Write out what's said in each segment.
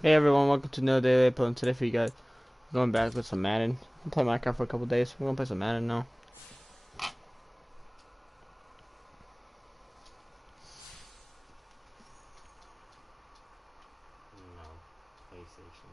Hey everyone, welcome to another daily upload. Today for you guys, going back with some Madden. I'm playing Minecraft for a couple days. We're gonna play some Madden now. No, PlayStation.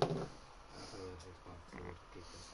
I thought it was Xbox to get this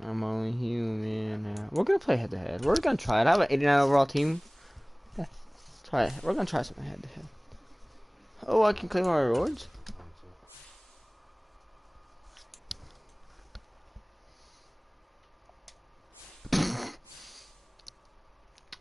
out. I'm only human. We're gonna play head to head. We're gonna try it. I have an 89 overall team. Yeah, try it. We're gonna try something head to head. Oh, I can claim my rewards.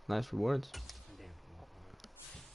Nice rewards. I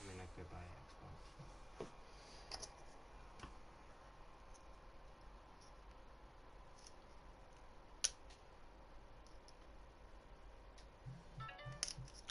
mean, I could buy Xbox.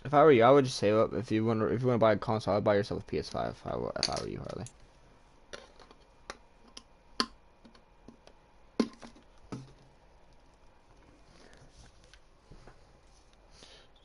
If I were you, I would just save up. If you want to buy a console, I'd buy yourself a PS5. If I were you, Harley.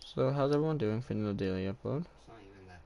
So how's everyone doing for the daily upload? It's not even that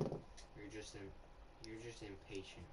boring. You're just impatient.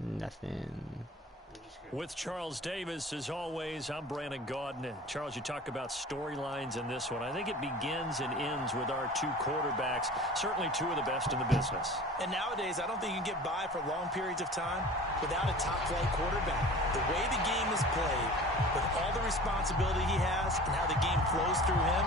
Nothing. With Charles Davis, as always, I'm Brandon Gaudin. Charles, you talk about storylines in this one. I think it begins and ends with our two quarterbacks, certainly two of the best in the business. And nowadays, I don't think you can get by for long periods of time without a top-flight quarterback. The way the game is played, with all the responsibility he has and how the game flows through him,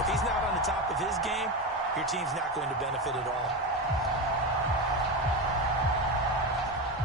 if he's not on the top of his game, your team's not going to benefit at all.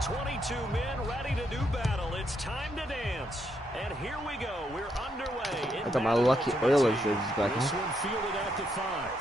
22 men ready to do battle. It's time to dance. And here we go. We're underway. I got my lucky Oilers jerseys back. This one fielded at the 5.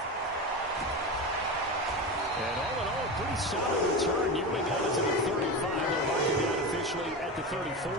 And all in all, a pretty solid return. Nearly got it to the 35. They're marking down officially at the 34.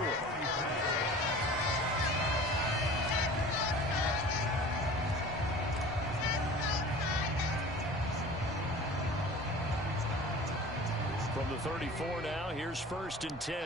From the 34 now, here's 1st and 10.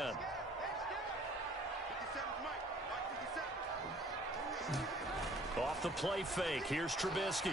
Off the play fake, here's Trubisky.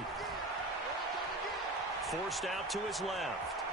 Forced out to his left.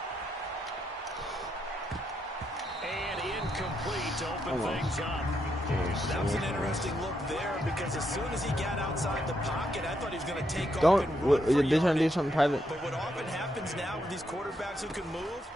And incomplete to open things up. That was an interesting look there because as soon as he got outside the pocket, I thought he was going to take off and run for They're trying to do yardage. something private. But what often happens now with these quarterbacks who can move,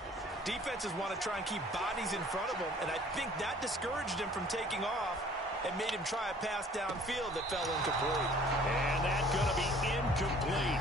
defenses want to try and keep bodies in front of them, and I think that discouraged him from taking off and made him try a pass downfield that fell incomplete. And that's going to be incomplete.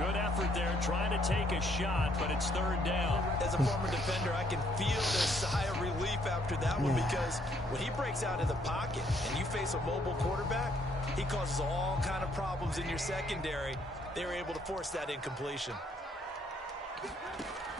Good effort there, trying to take a shot, but it's 3rd down. As a former defender, I can feel the sigh of relief after that one because when he breaks out of the pocket and you face a mobile quarterback, he causes all kind of problems in your secondary. They were able to force that incompletion.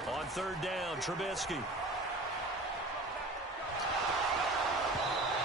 On 3rd down, Trubisky.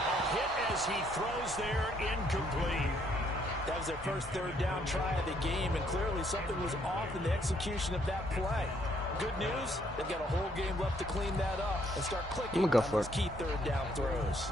A hit as he throws there, incomplete. That was their first 3rd down try of the game, and clearly something was off in the execution of that play. Good news, they've got a whole game left to clean that up and start clicking I'm gonna go on for those it. key 3rd down throws.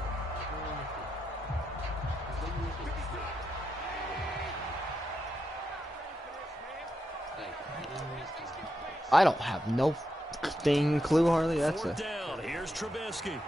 I don't have no thing clue, Harley. That's 4th a down, here's Trubisky.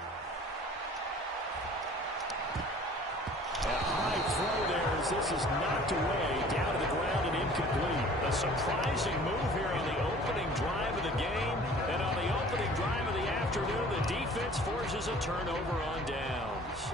A high throw there as this is knocked away, down to the ground and incomplete. A surprising move here on the opening drive of the game. And on the opening drive of the afternoon, the defense forces a turnover on downs.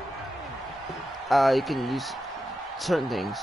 you can use certain things.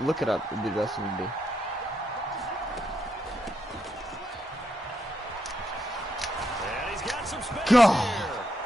Look it up. It'd be the best thing to do. And he's got some space God.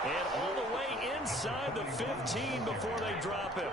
here. And all the way inside the 15 before they drop him.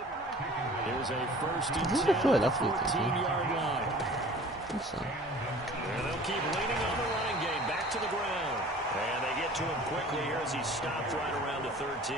Here's a 1st and Who's 10 the at the Philadelphia team? 14-yard line. I think so. And they'll keep leaning on the running game back to the ground. And they get to him quickly here as he stopped right around the 13.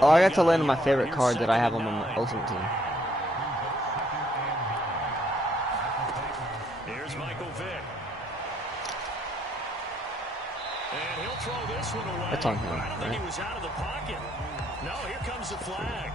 Oh, I got to land on my favorite card that I have on my ultimate team. Here's Michael Vick. And he'll throw this one away. That's on him, I don't think right? he was out of the pocket. No, here comes the flag.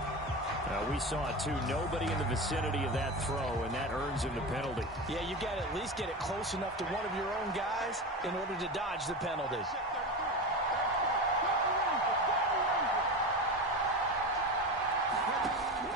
We saw it too. Nobody in the vicinity of that throw, and that earns him the penalty. Yeah, you got to at least get it close enough to one of your own guys in order to dodge the penalty.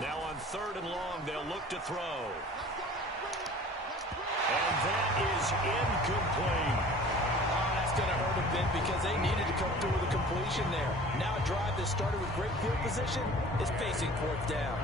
Now on 3rd and long, they'll look to throw. And that is incomplete. Oh, that's going to hurt a bit because they needed to come through with a completion there. Now a drive that started with great field position is facing 4th down.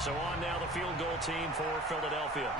So on now the field goal team for Philadelphia.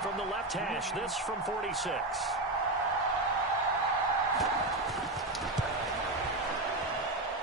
From the left hash, this from 46.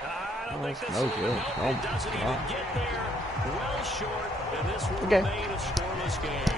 I don't think this no good. It doesn't even get there. Well short, and this will remain a scoreless game.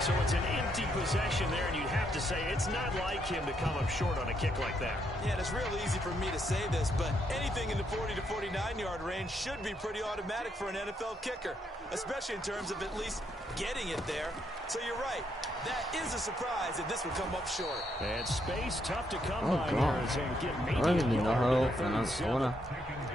So it's an empty possession there, and you have to say it's not like him to come up short on a kick like that. Yeah, and it's real easy for me to say this, but anything in the 40 to 49-yard range should be pretty automatic for an NFL kicker, especially in terms of at least getting it there. So you're right. That is a surprise if this would come up short. And space tough to come by here as they get maybe I don't a even know yard how. to the I 37. wanna.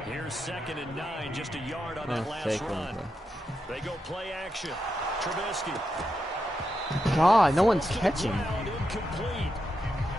Here's 2nd and 9, just a yard on that last run. They go play action. Trubisky. God, no one's catching. Incomplete.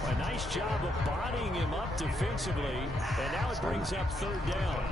A nice job of bodying him up defensively, and now it brings up 3rd down.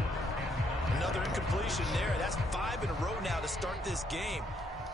Another incompletion there. That's 5 in a row now to start this game.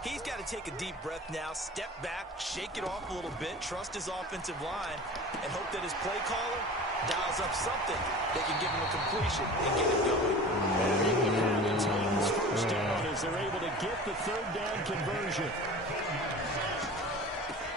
He's got to take a deep breath now, step back, shake it off a little bit, trust his offensive line, and hope that his play caller dials up something that can give him a completion and get it going. And they can have the team's first down as they're able to get the 3rd down conversion.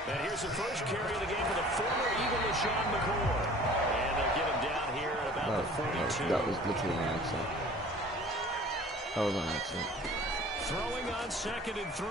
And here's the first carry of the game for the former Eagle, LaShawn McCoy. And they'll get him down here at about the 42. That was literally an accident. That was an accident. Throwing on 2nd and 3,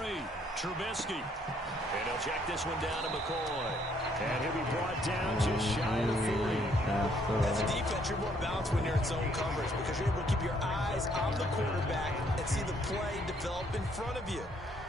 Trubisky. And he'll check this one down to McCoy. And he'll be brought down just shy of the 40. As a defense, you're more balanced when you're in zone coverage because you're able to keep your eyes on the quarterback and see the play develop in front of you.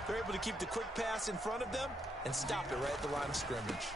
They're able to keep the quick pass in front of them and stop it right at the line of scrimmage.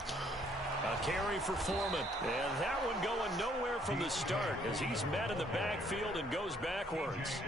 A carry for Foreman. And that one going nowhere from the start as he's met in the backfield and goes backwards.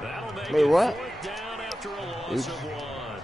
That'll make it 4th down after a loss of 1.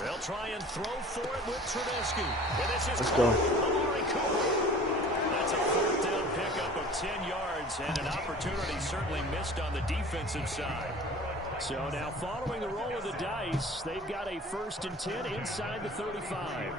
They'll try and throw for it with Trubisky. And this is Let's go. Amari Cooper. That's a 4th down pickup of 10 yards and an opportunity certainly missed on the defensive side. So now following the roll of the dice, they've got a 1st and 10 inside the 35.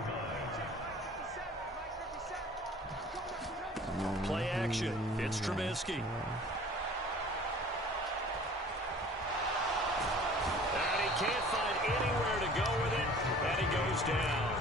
Play action. It's Trubisky. And he can't find anywhere to go with it, and he goes down.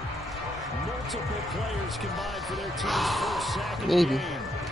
Multiple players combined for their team's first sack of the game.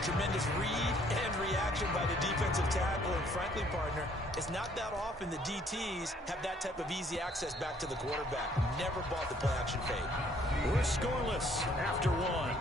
Tremendous read and reaction by the defensive tackle, and frankly, partner, it's not that often the DTs have that type of easy access back to the quarterback. Never bought the play action fade. We're scoreless after 1.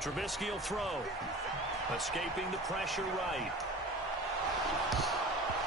Trubisky will throw. Escaping the pressure right.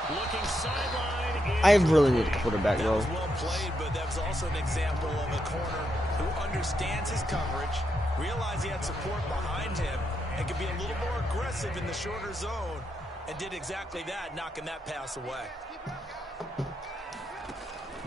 Looking sideline. I really need a quarterback, That bro. was well played, but that was also an example of a corner who understands his coverage, realized he had support behind him, and could be a little more aggressive in the shorter zone, and did exactly that, knocking that pass away.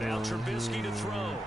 Now Trubisky to throw.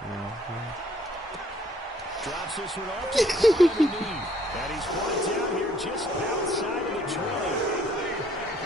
Drops this one off to the knee. And he's brought down here just outside of the 20.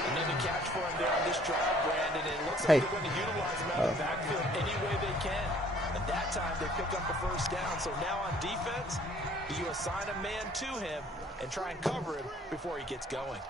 Another catch for him there on this drive, Brandon. It looks like they're going to utilize him out of the backfield any way they can. And that time they pick up the 1st down. So now on defense, you assign a man to him and try and cover him before he gets going.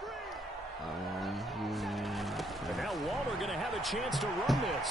And now Waller going to have a chance to run this.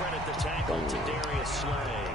Credit the tackle to Darius Slay.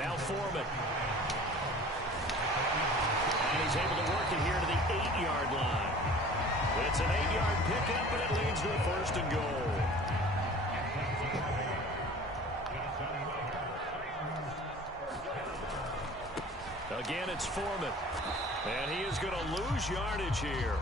Now Foreman. And he's able to work it here to the 8-yard line. It's an 8-yard pickup, and it leads to a 1st and goal. Again, it's Foreman. And he is going to lose yardage here.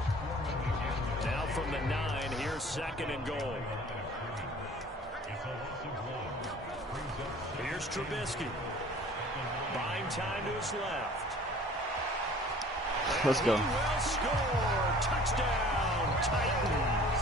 Now from the 9, here's 2nd and goal. Here's Trubisky. Buying time to his left. Let's go. He will score. Touchdown, Titans.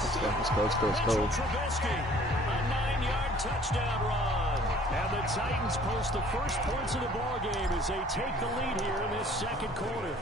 Let's go. Trubisky, a 9-yard touchdown run. And the Titans post the first points of the ball game as they take the lead here in this 2nd quarter.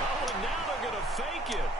Oh, and now they're going to fake it.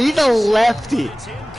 He's a lefty.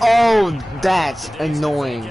Oh, that's annoying.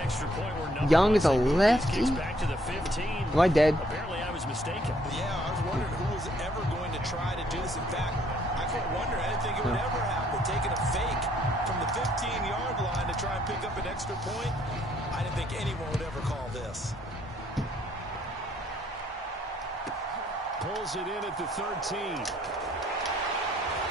Young is a lefty? Am I dead? Apparently I was mistaken. Yeah, I was wondering who was ever going to try to do this. In fact, I couldn't wonder. I didn't think it would ever happen. Taking a fake from the 15-yard line to try and pick up an extra point. I didn't think anyone would ever call this. Pulls it in at the 13.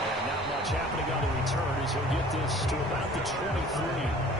And not much happening on the return as he'll get this to about the 23.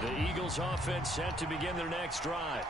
The Eagles offense set to begin their next drive.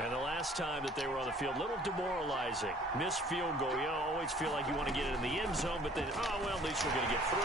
And the last time that they were on the field, a little demoralizing. Missed field goal. You always feel like you want to get it in the end zone, but then, oh, well, at least we're going to get 3.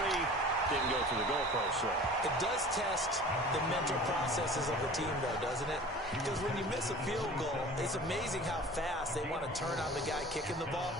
Didn't go through the goalpost. So it does test the mental processes of the team, though, doesn't it? Because when you miss a field goal, it's amazing how fast they want to turn on the guy kicking the ball.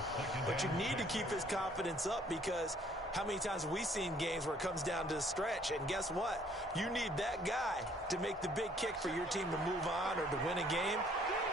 But you need to keep his confidence up because how many times have we seen games where it comes down to the stretch? And guess what? You need that guy to make the big kick for your team to move on or to win a game.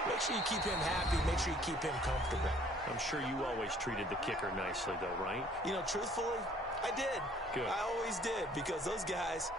Make sure you keep him happy. Make sure you keep him comfortable. I'm sure you always treated the kicker nicely, though, right? You know, truthfully, I did. Good. I always did because those guys,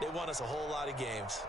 they won us a whole lot of games.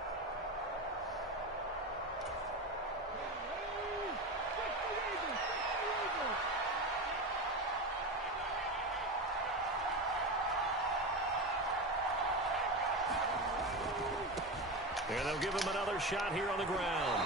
And they'll give him another shot here on the ground.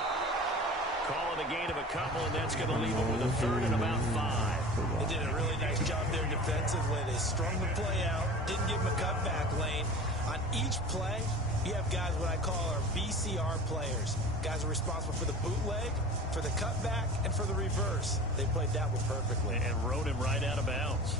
Call it a gain of a couple, and that's going to leave him with a 3rd and about 5. They did a really nice job there defensively. They strung the play out, didn't give him a cutback lane. On each play, you have guys what I call our VCR players. Guys are responsible for the bootleg, for the cutback, and for the reverse. They played that one perfectly. And rode him right out of bounds.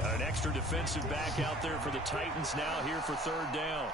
Got an extra defensive back out there for the Titans now here for 3rd down.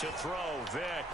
To throw, Vick.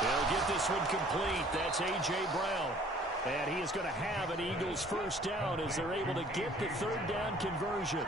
They'll get this one complete. That's A.J. Brown. And he is going to have an Eagles 1st down as they're able to get the 3rd down conversion.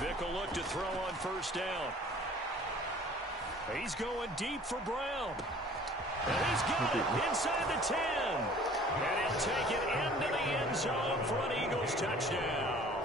Vick will look to throw on 1st down. He's going deep for Brown. And he's got it inside the 10. And he'll take it into the end zone for an Eagles touchdown.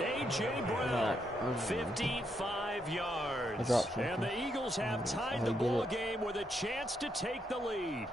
A.J. Brown, 55 yards. And the Eagles have tied the ball game with a chance to take the lead.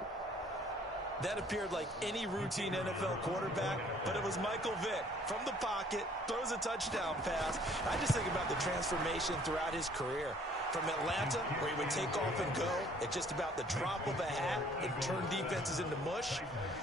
That appeared like any routine NFL quarterback, but it was Michael Vick from the pocket, throws a touchdown pass. I just think about the transformation throughout his career. From Atlanta, where he would take off and go at just about the drop of a hat and turn defenses into mush.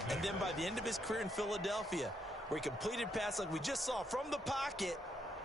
And then by the end of his career in Philadelphia, where he completed passes like we just saw from the pocket,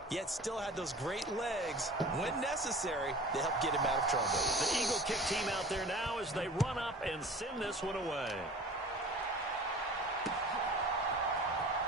yet still had those great legs, when necessary, to help get him out of trouble. The Eagle kick team out there now as they run up and send this one away.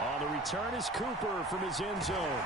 On the return is Cooper from his end zone.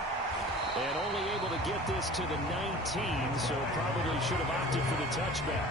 And only able to get this to the 19, so probably should have opted for the touchback.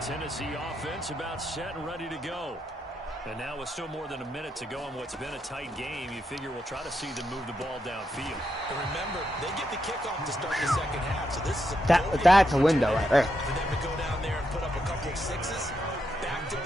Tennessee offense about set and ready to go. And now with still more than a minute to go in what's been a tight game, you figure we'll try to see them move the ball downfield. And remember, they get the kickoff to start the 2nd half, so this is that's a window right there. For them to go down there and put up a couple of 6s, back to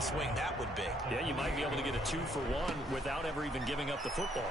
one swing that would be. Yeah, you might be able to get a 2-for-1 without ever even giving up the football.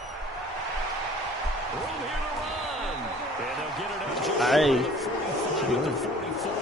Room here to run. And they'll get it out just 45 to 44.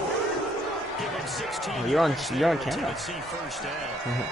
Give them 16. Oh, you're on camera. First down.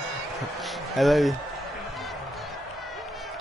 I love you.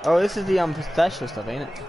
Oh, this is the pistachio stuff, ain't it?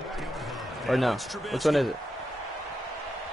Or no? Which one is it?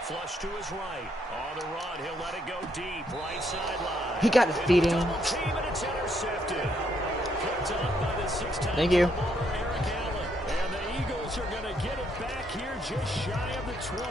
Flush to his right. On the run, he'll let it go deep. Right sideline. He got his feet in. Double team and it's intercepted. Picked up by the 6-time Thank you. Eric Allen. And the Eagles are going to get it back here just shy of the 20.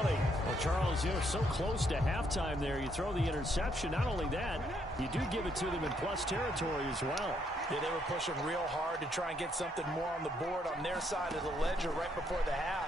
Well, Charles, you're so close to halftime there. You throw the interception. Not only that, you do give it to them in plus territory as well. Yeah, they were pushing real hard to try and get something more on the board on their side of the ledger right before the half.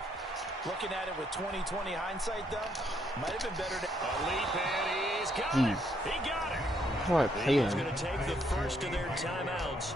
Looking at it with 20/20 hindsight, though, might have been better to... A leap, and he's got it. He got it. How do I play He's him? going to take the first of their timeouts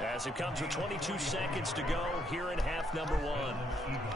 as it comes with 22 seconds to go here in half number 1.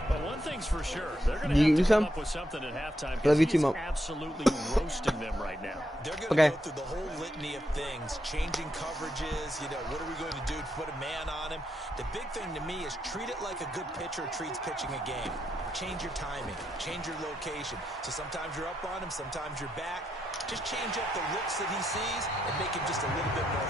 But one thing's for sure, they're going to have to come up with something at halftime because he's absolutely roasting them right now. They're going to go through the whole litany of things, changing coverages, what are we going to do to put a man on him? The big thing to me is treat it like a good pitcher treats pitching a game. Change your timing, change your location. So sometimes you're up on him, sometimes you're back. Just change up the looks that he sees and make him just a little bit more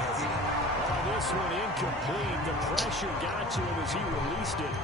hesitant. Oh, this one incomplete. The pressure got to him as he released it.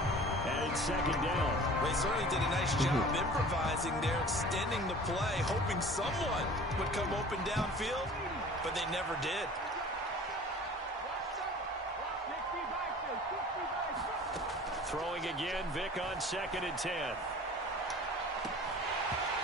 And it's second down. They certainly did a nice job improvising there, extending the play, hoping someone would come open downfield, but they never did. Throwing again, Vic on 2nd and 10.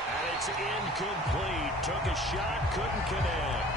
And it's incomplete. Took a shot, couldn't connect.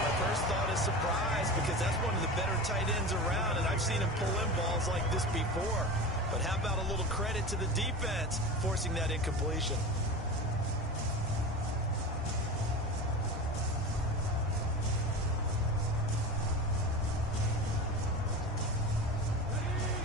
My first thought is surprise because that's one of the better tight ends around, and I've seen him pull in balls like this before. But how about a little credit to the defense forcing that incompletion?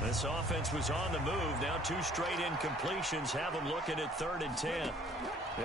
This offense was on the move. Now 2 straight incompletions have them looking at 3rd and 10.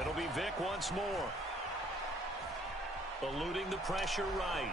It'll be Vic once more. Eluding the pressure right.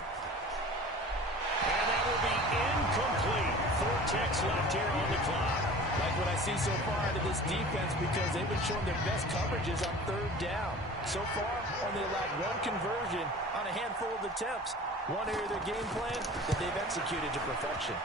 And that will be incomplete. 4 ticks left here on the clock. Like what I see so far out of this defense because they've been showing their best coverages on 3rd down. So far, only allowed 1 conversion on a handful of attempts. One area of their game plan that they've executed to perfection.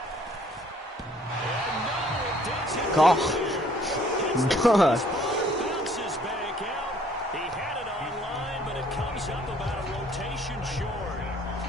God. Bounces back out. He had it online, but it comes up about a rotation short.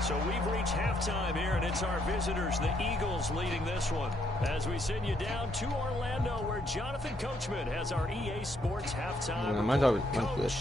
So we've reached halftime here, and it's our visitors, the Eagles, leading this one. As we send you down to Orlando, where Jonathan Coachman has our EA Sports halftime. Yeah, mine's always good.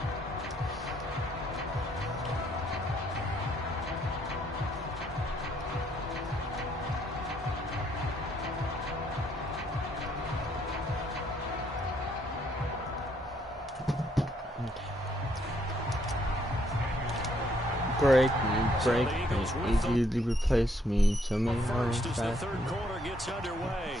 Break me, easily replace me, to me, First as the third quarter gets underway.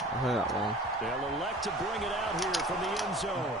I heard that one. They'll elect to bring it out here from the end zone.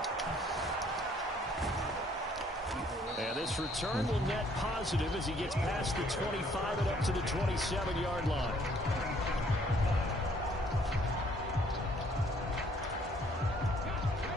And this return will net positive as he gets past the 25 and up to the 27-yard line.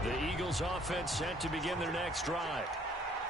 The Eagles offense set to begin their next drive.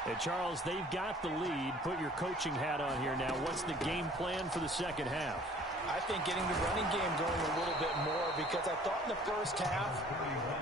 And Charles, they've got the lead. Put your coaching hat on here now. What's the game plan for the second half? I think getting the running game going a little bit more because I thought in the first half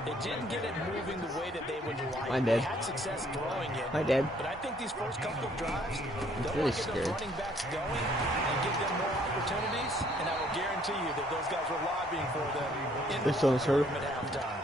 it didn't get it moving the way that they would like. They had success throwing it. But I think these first couple of drives, they'll really get the running backs going and give them more opportunities. And I will guarantee you that those guys were lobbying for them in the room at halftime.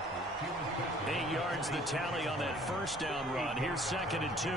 8 yards the tally on that first down run. Here's 2nd and 2. And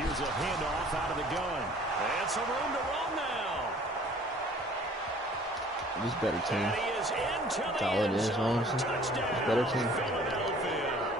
here's a handoff out of the gun. And some room to run now. This better team. And he is into that's all it is, honestly. It's better team. Philadelphia.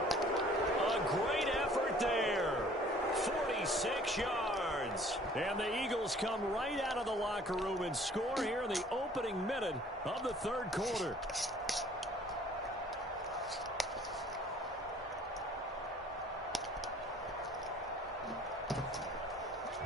6 yards. And the Eagles come right out of the locker room and score here in the opening minute of the third quarter.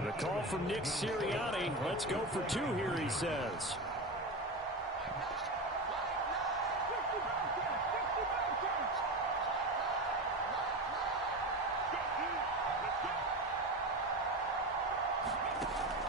The call from Nick Sirianni. Let's go for 2 here, he says.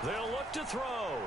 They'll look to throw.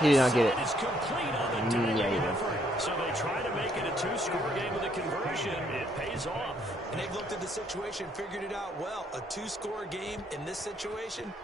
He did not get it. Is complete on the diving effort. So they try to make it a 2-score game with a conversion. It pays off. And they've looked at the situation, figured it out well. A 2-score game in this situation,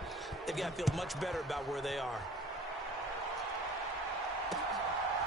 they've got to feel much better about where they are.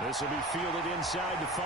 This will be fielded inside the 5.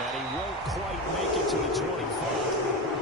And he won't quite make it to the 25.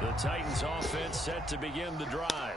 The Titans offense set to begin the drive.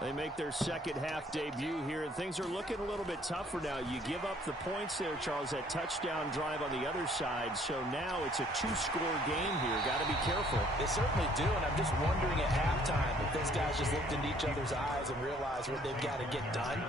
They make their second half debut here, and things are looking a little bit tougher now. You give up the points there, Charles, that touchdown drive on the other side. So now it's a 2-score game here. Got to be careful. They certainly do, and I'm just wondering at halftime if those guys just looked into each other's eyes and realized what they've got to get done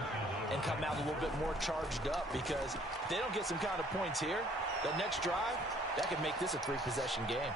and come out a little bit more charged up, because if they don't get some kind of points here, that next drive, that could make this a 3-possession game.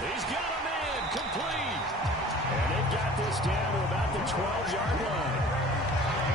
He's got a man complete. And they've got this down to about the 12-yard line.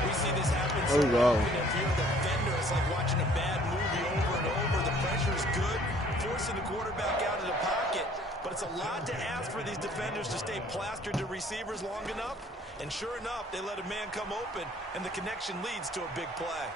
We see this happen so wow. often. If you're the defender, it's like watching a bad movie over and over. The pressure is good, forcing the quarterback out of the pocket. But it's a lot to ask for these defenders to stay plastered to receivers long enough. And sure enough, they let a man come open, and the connection leads to a big play.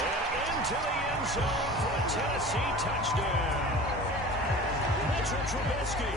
And into the end zone for a Tennessee touchdown. Mitchell Trubisky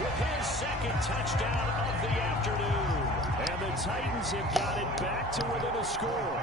with his second touchdown of the afternoon. And the Titans have got it back to within a score.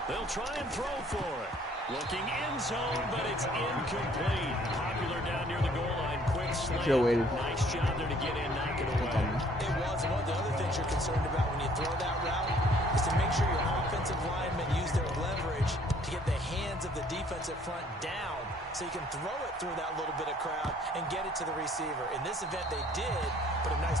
They'll try and throw for it. Looking end zone, but it's incomplete. Popular down near the goal line. Quick slant. Nice job there to get in, knock it away. It was. And one of the other things you're concerned about when you throw that route is to make sure your offensive linemen use their leverage to get the hands of the defensive front down so you can throw it through that little bit of crowd and get it to the receiver. In this event, they did, but a nice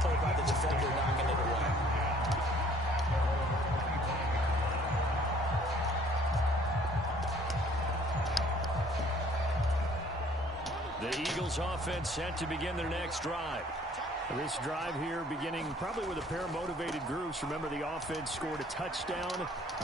play by the defender knocking it away. The Eagles offense set to begin their next drive. This drive here beginning probably with a pair of motivated groups. Remember, the offense scored a touchdown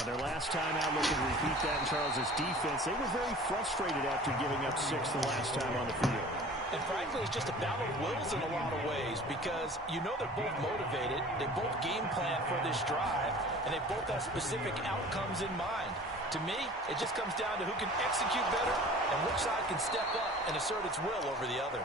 their last time out. Looking to repeat that in Charles's defense. They were very frustrated after giving up 6 the last time on the field. And frankly, it's just a battle of wills in a lot of ways, because you know they're both motivated. They both game plan for this drive, and they both have specific outcomes in mind. To me, it just comes down to who can execute better and which side can step up and assert its will over the other.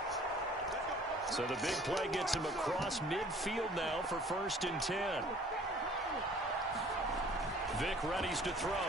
So the big play gets him across midfield now for 1st and 10. Vic readies to throw.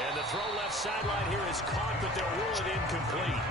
And the throw left sideline here is caught, but they'll rule it incomplete.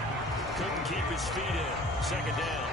Couldn't keep his feet in. 2nd down.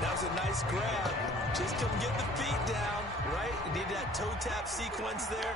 That was a nice grab. Just couldn't get the feet down, right? You need that toe tap sequence there.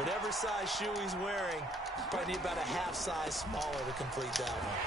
Whatever size shoe he's wearing, probably need about a half size smaller to complete that one.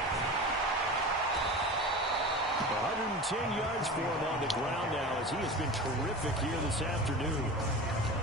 110 yards for him on the ground now, as he has been terrific here this afternoon.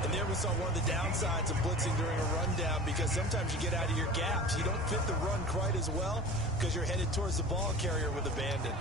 And there we saw one of the downsides of blitzing during a rundown, because sometimes you get out of your gaps. You don't fit the run quite as well because you're headed towards the ball carrier with abandon.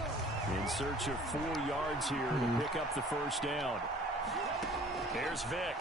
In search of 4 yards here to pick up the 1st down. Here's Vic.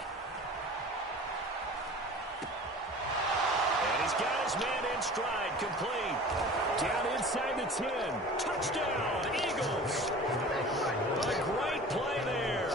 And he's got his man in stride, complete. Down inside the 10. Touchdown, Eagles. A great play there.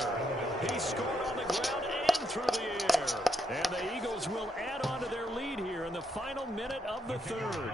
He scored on the ground and through the air. And the Eagles will add on to their lead here in the final minute of the 3rd.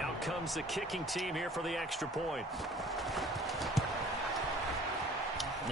Out comes the kicking team here for the extra point.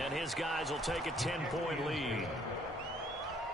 And his guys will take a 10-point lead.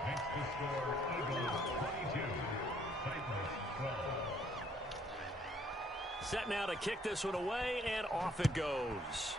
Next to score, Eagles 22, Titans 12. Set now to kick this one away, and off it goes.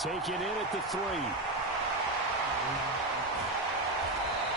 Taken in at the 3.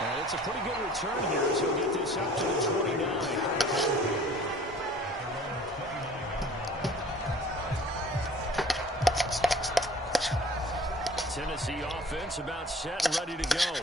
And it's a pretty good return here as he'll get this up to the 29. Tennessee offense about set and ready to go.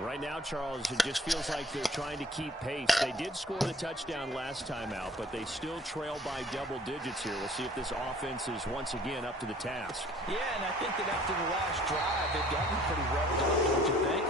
Right now, Charles, it just feels like they're trying to keep pace. They did score the touchdown last time out, but they still trail by double digits here. We'll see if this offense is once again up to the task. Yeah, and I think that after the last drive, they've gotten pretty revved up, don't you think?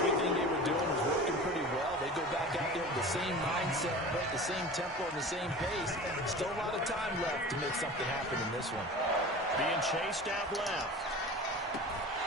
Everything they were doing was working pretty well. They go back out there with the same mindset, right, the same tempo and the same pace. Still a lot of time left to make something happen in this one. Being chased out left.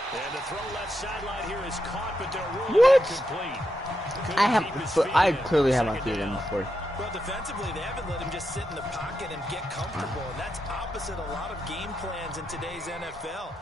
And the throw left sideline here is caught, but they're ruling incomplete. I clearly have my feet in before. Well, defensively, they haven't let him just sit in the pocket and get comfortable, and that's opposite a lot of game plans in today's NFL.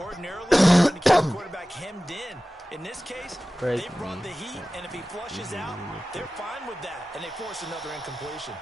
Ordinarily, they're trying to keep the quarterback hemmed in. In this case, they run the heat, and if he flushes out, they're fine with that, and they force another incompletion.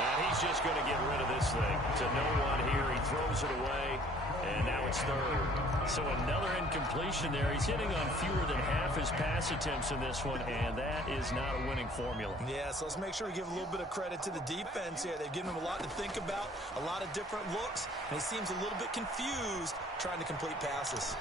And he's just going to get rid of this thing to no one here. He throws it away. And now it's third. So another incompletion there. He's hitting on fewer than half his pass attempts in this one, and that is not a winning formula. Yeah, so let's make sure we give a little bit of credit to the defense here. They've given him a lot to think about, a lot of different looks, and he seems a little bit confused trying to complete passes.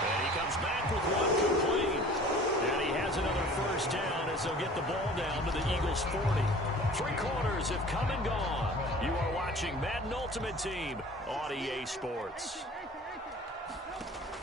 And he comes back with one complete. And he has another first down as they'll get the ball down to the Eagles' 40. 3 quarters have come and gone. You are watching Madden Ultimate Team on EA Sports.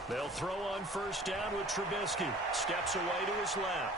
They'll throw on first down with Trubisky. Steps away to his left.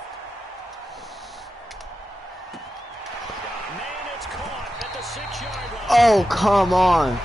Man, it's caught at the 6-yard line. Oh, come on.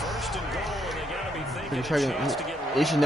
First and goal, and they got to be thinking a chance to get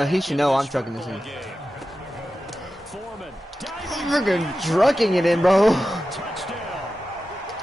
he should know I'm chucking this in. Foreman Freaking drucking it in, bro. touchdown.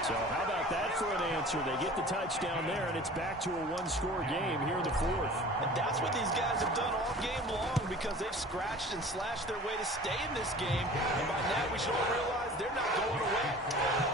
So how about that for an answer? They get the touchdown there, and it's back to a one-score game here in the fourth. And that's what these guys have done all game long because they've scratched and slashed their way to stay in this game. And by now we should all realize they're not going away.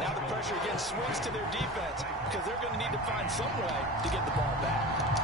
Now the pressure again swings to their defense because they're going to need to find some way to get the ball back.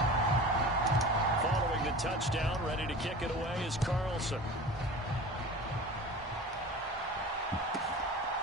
Following the touchdown, ready to kick it away is Carlson.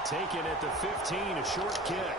Taken at the 15, a short kick.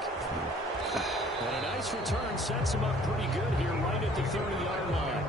And a nice return sets him up pretty good here right at the 30-yard line.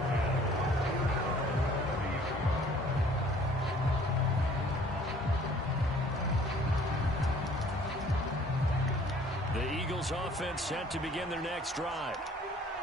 The Eagles offense set to begin their next drive.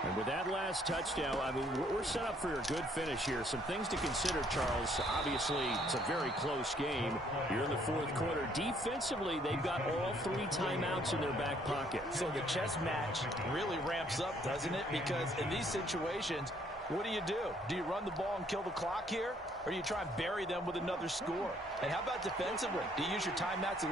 And with that last touchdown, I mean, we're set up for a good finish here. Some things to consider, Charles. Obviously, it's a very close game. You're in the fourth quarter. Defensively, they've got all 3 timeouts in their back pocket. So the chess match really ramps up, doesn't it? Because in these situations, what do? Do you run the ball and kill the clock here? Or do you try and bury them with another score? And how about defensively? Do you use your timeouts at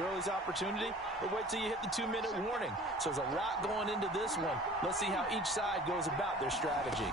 earliest opportunity? Or wait till you hit the 2-minute warning? So there's a lot going into this one. Let's see how each side goes about their strategy.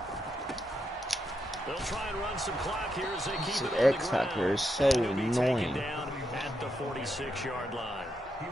They'll try and run some clock here as they keep it on the X Factor ground. is so annoying. Down at the 46-yard line.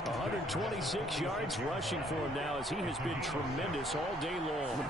126 yards rushing for him now as he has been tremendous all day long.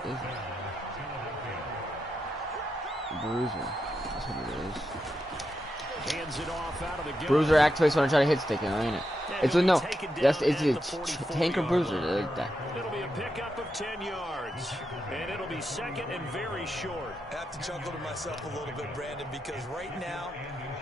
Bruiser. That's what it is. Hands it off out of the gun. Bruiser activates when I try to hit stick it, ain't it? It's no. That's it's tank or bruiser like that. It'll be a pickup of 10 yards, and it'll be second and very short. I have to chuckle to myself a little bit, Brandon, because right now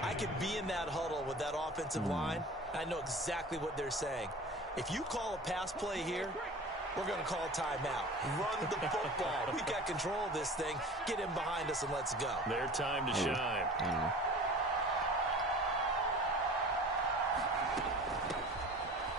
I could be in that huddle with that offensive line. I know exactly what they're saying. If you call a pass play here, we're going to call a timeout. Run the football. We've got control of this thing. Get in behind us and let's go. Their time to shine.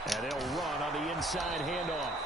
And they'll run on the inside handoff.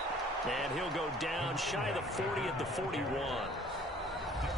And he'll go down shy of the 40 at the 41.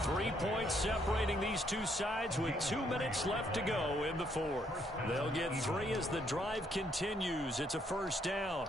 3 points separating these two sides with 2 minutes left to go in the fourth. They'll get 3 as the drive continues. It's a first down.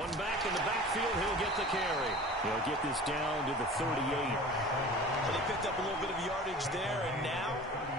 One back in the backfield, he'll get the carry. He'll get this down to the 38. Well, he picked up a little bit of yardage there, and now,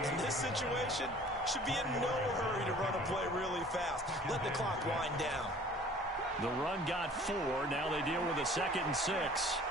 in this situation, should be in no hurry to run a play really fast. Let the clock wind down. The run got 4. Now they deal with a 2nd and 6.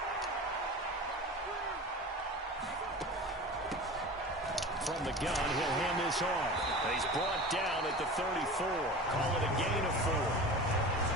From the gun, he'll hand this off. He's brought down at the 34. Call it a gain of 4.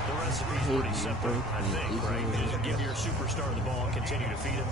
The recipe's pretty simple, I think, right? Just give your superstar the ball and continue to feed him.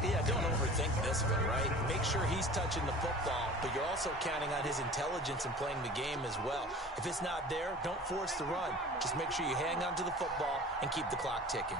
Yeah, don't overthink this one, right? Make sure he's touching the football, but you're also counting on his intelligence in playing the game as well. If it's not there, don't force the run. Just make sure you hang on to the football and keep the clock ticking.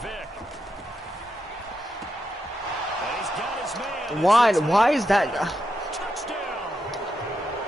Vic. And he's got his man. Why is that? Touchdown.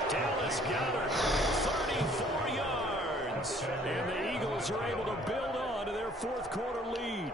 Dallas got her 34 yards. And the Eagles are able to build on to their 4th quarter lead.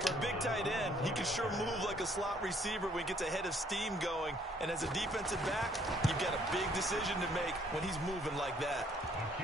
For a big tight end, he can sure move like a slot receiver when he gets a head of steam going. And as a defensive back, you've got a big decision to make when he's moving like that.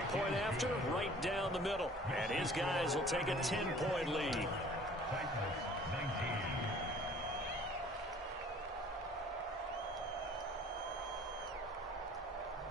Point after, right down the middle. And his guys will take a 10-point lead.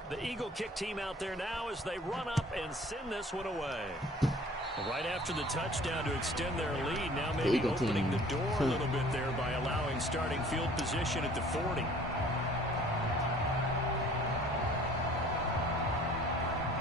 The Eagle kick team out there now as they run up and send this one away. Right after the touchdown to extend their lead, now maybe opening the door a little bit there by allowing starting field position at the 40.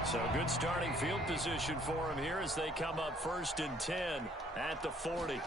So good starting field position for him here as they come up 1st and 10 at the 40.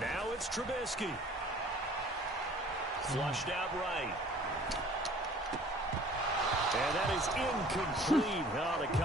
Now it's Trubisky. Flushed out right. And that is incomplete.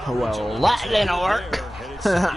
Well, that didn't work. The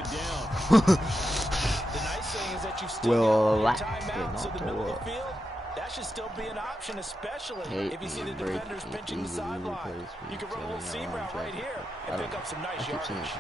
nice thing is that you still got timeout, so the middle of the field, that should still be an option, especially if you see the defenders pinching the sideline. You can run a little seam route right here and pick up some nice yardage.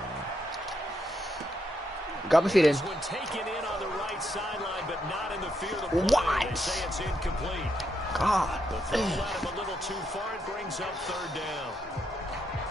Got my feet in. One taken in on the right sideline, but not in the field of play. What? They say it's incomplete. God. The throw led him a little too far. It brings up 3rd down.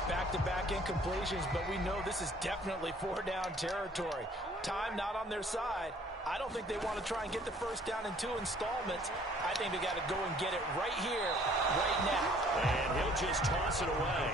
Back-to-back incompletions, but we know this is definitely 4-down territory. Time not on their side. I don't think they want to try and get the 1st down in 2 installments. I think they got to go and get it right here, right now. And he'll just toss it away.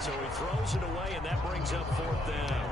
So he throws it away, and that brings up 4th down.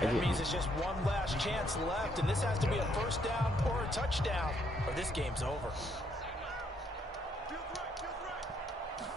That means it's just one last chance left, and this has to be a 1st down or a touchdown, or this game's over.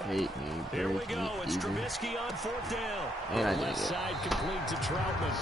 Hate me, Here we go. It's Trubisky on 4th down. And I did Left it. side complete to Troutman.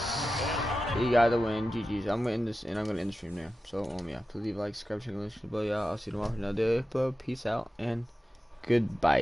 You got to win. GG's. I'm gonna end this, and I'm gonna end the stream there. So yeah, please leave a like, subscribe, check the links below. Yeah, I'll see you tomorrow for another day. Peace out and goodbye.